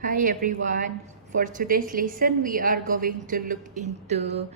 Hi everyone. For today's lesson, we are going to look into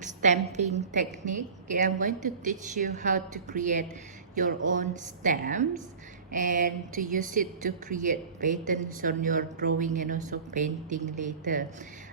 stamping technique. Okay, I'm going to teach you how to create your own stamps and to use it to create patterns on your drawing and also painting later.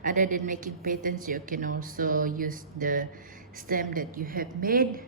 Other than making patterns, you can also use the stamp that you have made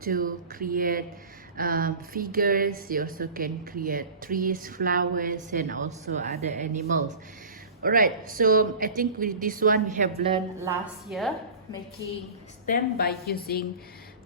to create figures. You also can create trees, flowers, and also other animals. Alright, so I think with this one we have learned last year making stem by using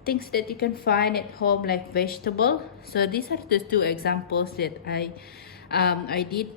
things that you can find at home like vegetable. So these are the two examples that I did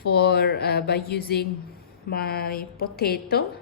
for by using my potato.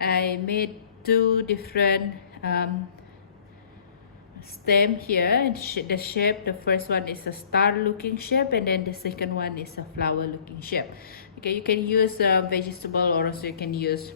I made two different stem here, and the shape, the first one is a star looking shape, and then the second one is a flower looking shape. Okay, you can use vegetable, or also you can use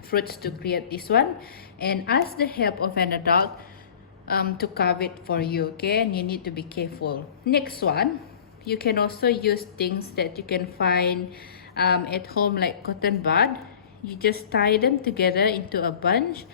fruits to create this one, and ask the help of an adult to carve it for you. Okay, and you need to be careful. Next one, you can also use things that you can find at home like cotton bud. You just tie them together into a bunch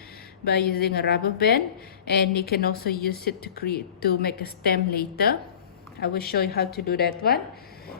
by using a rubber band, and you can also use it to make a stem later. I will show you how to do that one.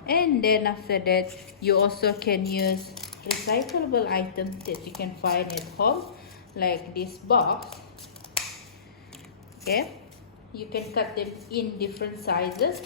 And then after that, you also can use recyclable items that you can find at home, like this box. Okay, you can cut them in different sizes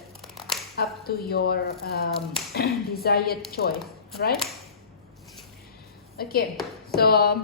up to your desired choice, right? Okay, so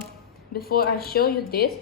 before I show you this,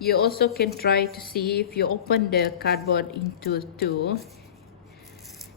you also can try to see if you open the cardboard into two,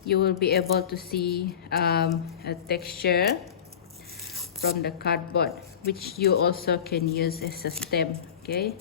you will be able to see a texture from the cardboard, which you also can use as a stem. Okay,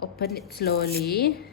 open it slowly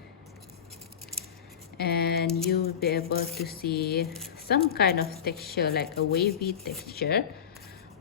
and you will be able to see some kind of texture, like a wavy texture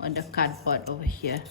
on the cardboard over here.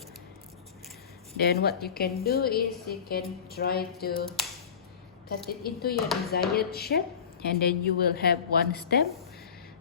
Then what you can do is you can try to cut it into your desired shape, and then you will have one stem.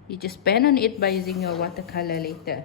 You just pen on it by using your watercolor later.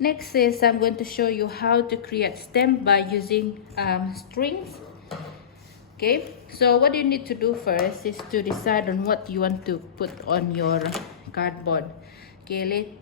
Next is I'm going to show you how to create stem by using strings. Okay, so what you need to do first is to decide on what you want to put on your cardboard. Okay,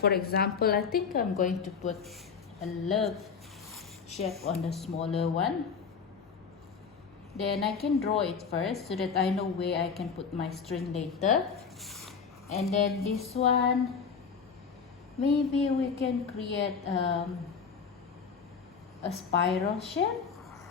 for example, I think I'm going to put a love shape on the smaller one. Then I can draw it first so that I know where I can put my string later. And then this one, maybe we can create a spiral shape.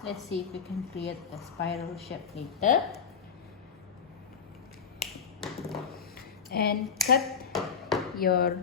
Let's see if we can create a spiral shape later. And cut your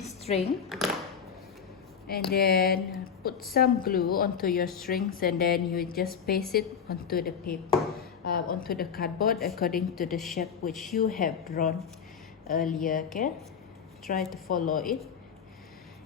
string, and then put some glue onto your strings, and then you just paste it onto the paper, onto the cardboard according to the shape which you have drawn earlier. Okay, try to follow it.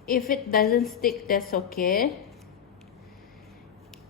If it doesn't stick, that's okay.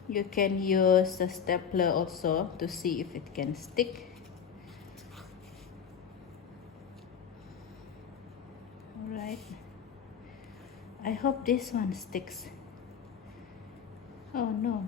You can use a stapler also to see if it can stick. Alright, I hope this one sticks. Oh no,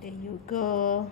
there you go.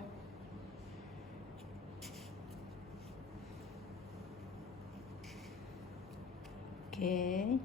Okay,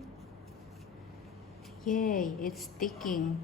yay, it's sticking.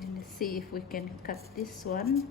And let's see if we can cut this one.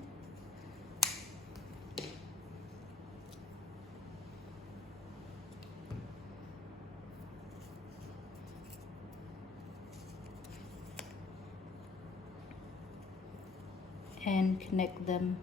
And connect them,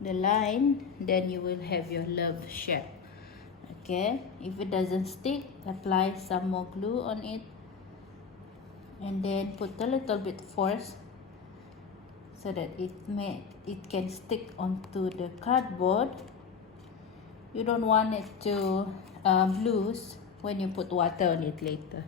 the line, then you will have your love shape. Okay, if it doesn't stick, apply some more glue on it, and then put a little bit force so that it can stick onto the cardboard. You don't want it to loose when you put water on it later.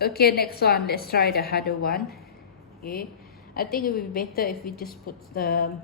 Okay, next one, let's try the harder one. Okay, I think it would be better if we just put the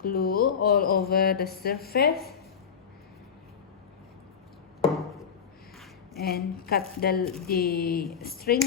glue all over the surface and cut the string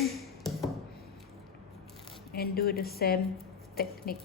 and do the same technique.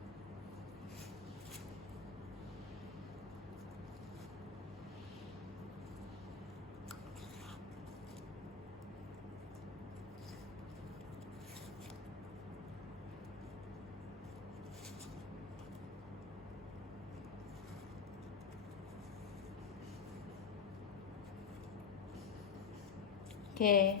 Okay,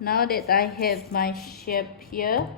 now that I have my shape here,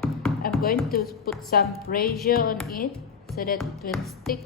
I'm going to put some pressure on it so that it will stick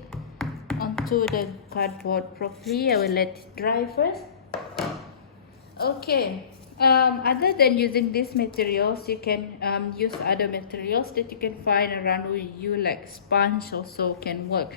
onto the cardboard properly. I will let it dry first. Okay, other than using these materials, you can use other materials that you can find around with you, like sponge also can work.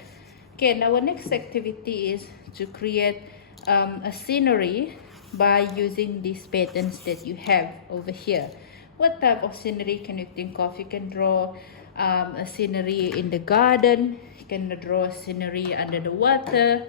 Okay, now our next activity is to create a scenery by using these patterns that you have over here. What type of scenery can you think of? You can draw a scenery in the garden, you can draw a scenery under the water,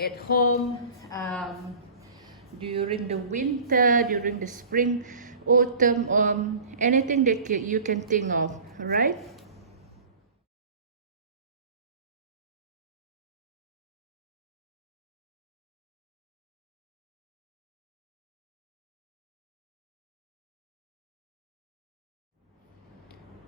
at home, during the winter, during the spring, autumn, anything that you can think of, right?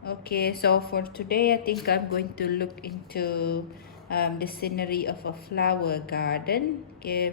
Okay, so for today, I think I'm going to look into the scenery of a flower garden. Okay,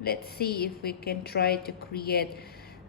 let's see if we can try to create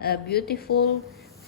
a beautiful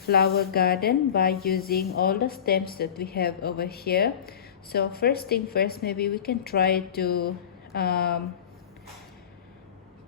flower garden by using all the stems that we have over here. So first thing first, maybe we can um,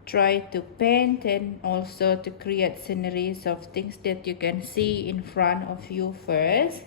try to paint and also to create sceneries of things that you can see in front of you first.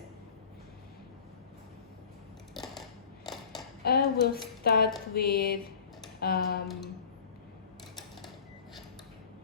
I will start with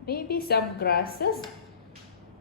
maybe some grasses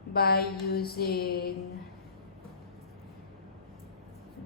by using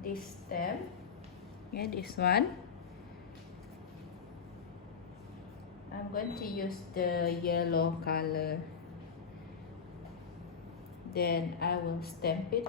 this stem. Yeah, this one. I'm going to use the yellow color. Then I will stamp it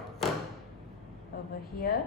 over here.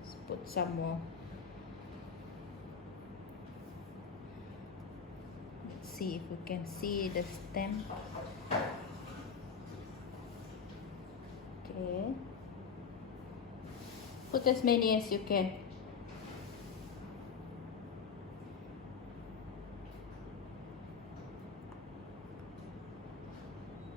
Let's put some more. Let's see if we can see the stem. Okay. Put as many as you can.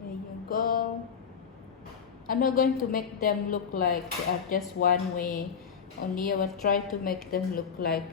There you go. I'm not going to make them look like they are just one way. Only I will try to make them look like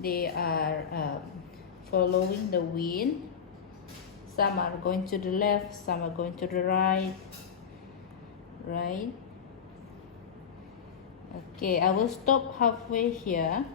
they are following the wind. Some are going to the left, some are going to the right. Right? Okay, I will stop halfway here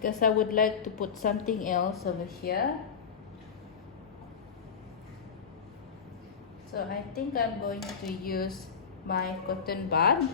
because I would like to put something else over here. So I think I'm going to use my cotton bud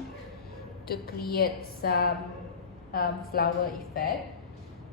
to create some flower effect.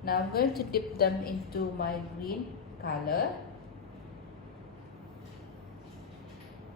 Now I'm going to dip them into my green color.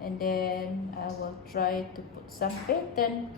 And then I will try to put some pattern.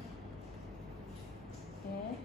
Okay.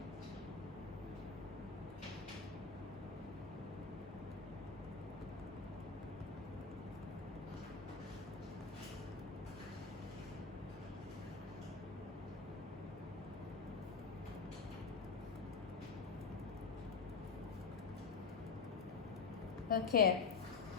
Okay,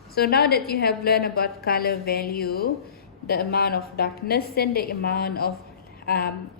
so now that you have learned about color value, the amount of darkness and the amount of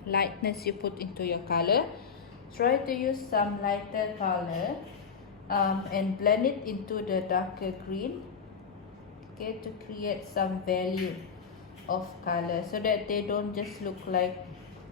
lightness you put into your color, try to use some lighter color and blend it into the darker green, okay, to create some value of color so that they don't just look like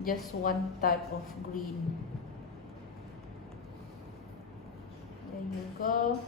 just one type of green. There you go.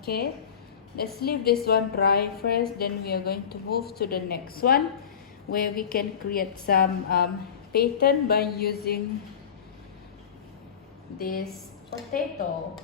Okay, let's leave this one dry first, then we are going to move to the next one where we can create some pattern by using this potato.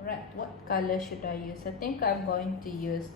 Alright, what color should I use? I think I'm going to use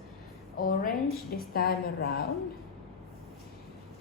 orange this time around,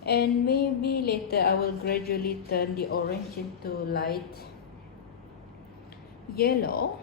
and maybe later I will gradually turn the orange into light yellow.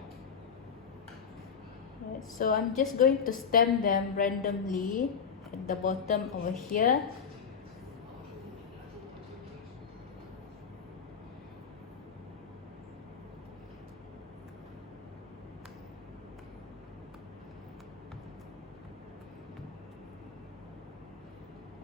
Right, so I'm just going to stem them randomly at the bottom over here.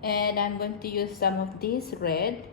And I'm going to use some of this red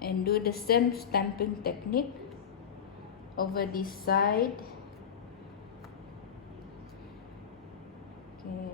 and do the same stamping technique over this side. Okay.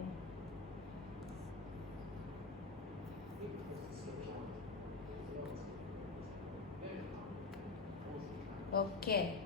Okay.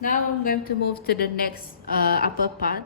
Now I'm going to move to the next upper part.